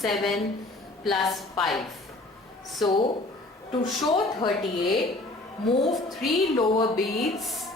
7 plus 5. So to show 38, move 3 lower beads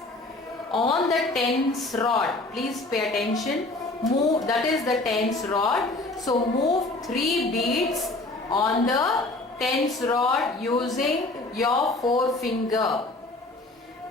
on the tens rod. Please pay attention. Move, that is the tens rod. So move 3 beads on the tens rod using your forefinger.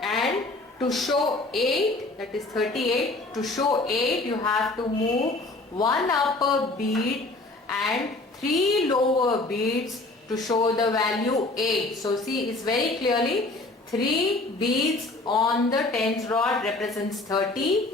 And to show 8, that is 38, to show 8 you have to move 1 upper bead and 3 lower beads to show the value 8. So see, it's very clearly 3 beads on the tens rod represents 30,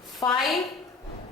5,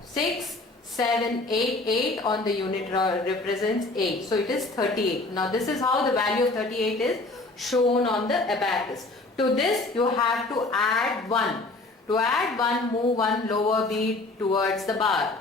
6, 7, 8, 8 on the unit rod represents 8. So it is 38. Now this is how the value of 38 is shown on the abacus. To this you have to add 1. To add 1, move 1 lower bead towards the bar.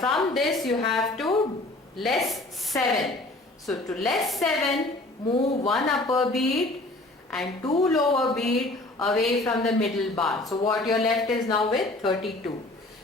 From this you have to less 7. So to less 7, move 1 upper bead and 2 lower bead away from the middle bar. So what you're left is now with 32.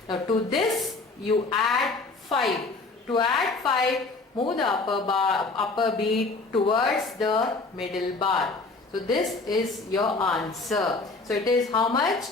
Now to this you add 5. To add 5, move the upper bead towards the middle bar. So this is your answer. So it is how much?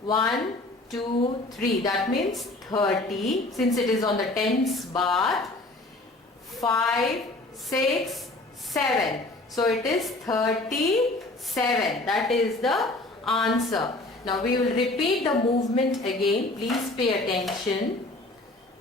1, 2, 3. That means 30. Since it is on the tens bar. 5, 6, 7. So it is 37. That is the answer. Now we will repeat the movement again. Please pay attention.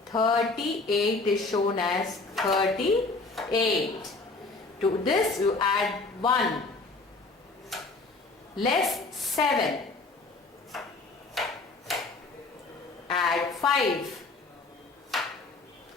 38 is shown as 38. To this you add 1. Less 7. Add 5.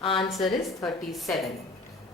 Answer is 37.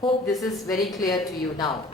Hope this is very clear to you now.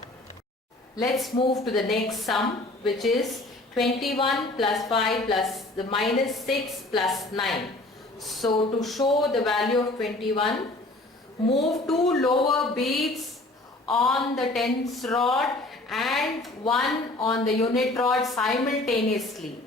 Let's move to the next sum, which is 21 plus 5 plus the minus 6 plus 9. So to show the value of 21, move 2 lower beads on the tens rod and 1 on the unit rod simultaneously.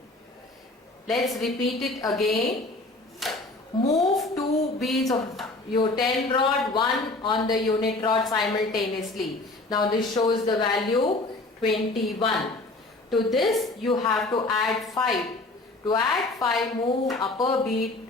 Let's repeat it again. Move 2 beads of your 10 rod, 1 on the unit rod simultaneously. Now this shows the value 21. To this you have to add 5. To add 5, move upper bead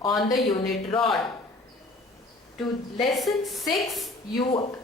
on the unit rod. To lesson 6, you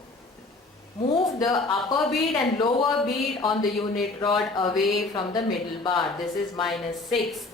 move the upper bead and lower bead on the unit rod away from the middle bar. This is minus 6.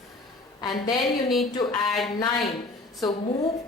And then you need to add 9. So move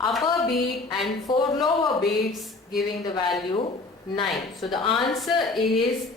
upper bead and 4 lower beads giving the value 9. So the answer is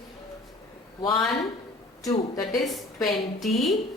1, 2. That is 20,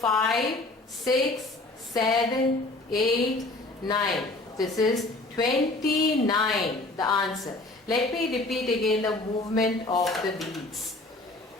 5, 6, 7, 8, 9. This is 29. The answer. Let me repeat again the movement of the beads.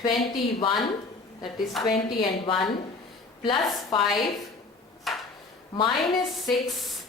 21, that is 20 and 1, plus 5, minus 6,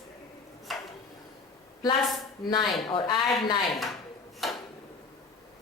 plus 9 or add 9.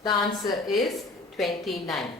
The answer is 29.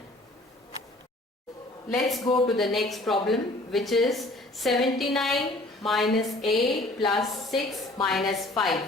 Let's go to the next problem, which is 79 minus 8 plus 6 minus 5.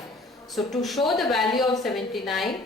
So to show the value of 79,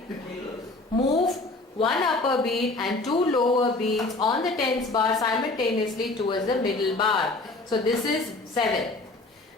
move 1 upper bead and 2 lower beads on the tens bar simultaneously towards the middle bar. So this is 7.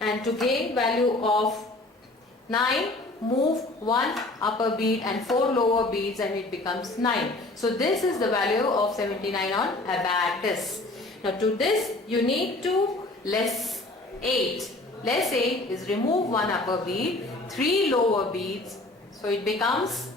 And to gain value of 9, move 1 upper bead and 4 lower beads and it becomes 9. So this is the value of 79 on abacus. Now to this you need to less 8. Less 8 is remove 1 upper bead, 3 lower beads. So it becomes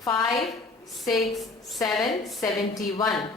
5, 6, 7, 71.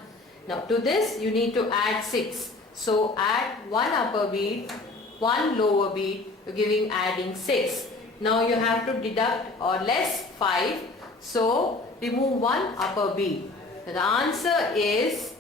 Now to this you need to add 6. So add 1 upper bead, 1 lower bead, giving adding 6. Now you have to deduct or less 5. So remove 1 upper bead. The answer is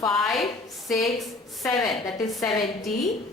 5, 6, 7. That is 70.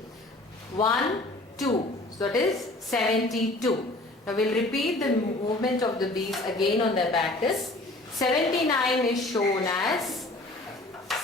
1, 2. So it is 72. Now we'll repeat the movement of the beads again on the abacus. 79 is shown as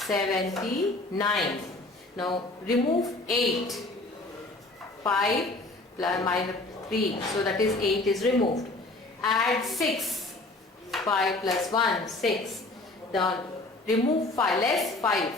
79. Now remove 8. 5 plus minus 3. So that is 8 is removed. Add 6. 5 plus 1, 6. Then remove 5, less 5.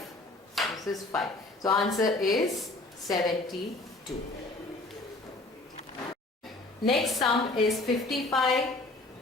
This is 5. So answer is 72. Next sum is 55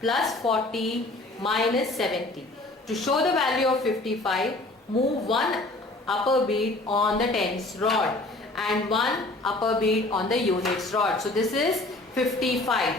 plus 40 minus 70. To show the value of 55, move one upper bead on the tens rod and one upper bead on the units rod. So this is 55.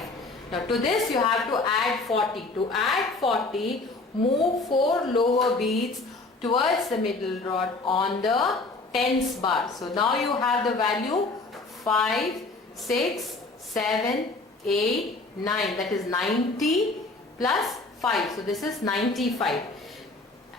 Now to this you have to add 40. To add 40, move 4 lower beads towards the middle rod on the tens bar. So now you have the value 5, 6, 7, 8, 9. That is 90 plus 5. So this is 95.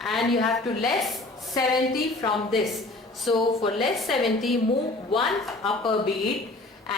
And you have to less 70 from this. So for less 70, move one upper bead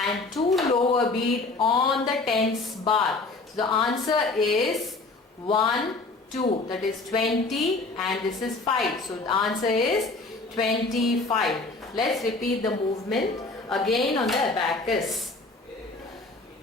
and 2 lower bead on the tens bar. So the answer is 1, 2. That is 20 and this is 5. So the answer is 25. Let's repeat the movement again on the abacus.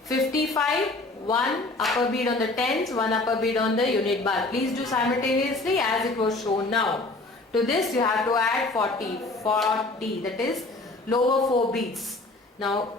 55, 1 upper bead on the tens, 1 upper bead on the unit bar. Please do simultaneously as it was shown now. To this you have to add 40, that is lower 4 beads. Now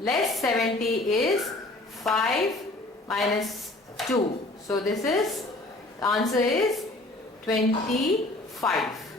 less 70 is 5 minus 2. So this is, the answer is 25.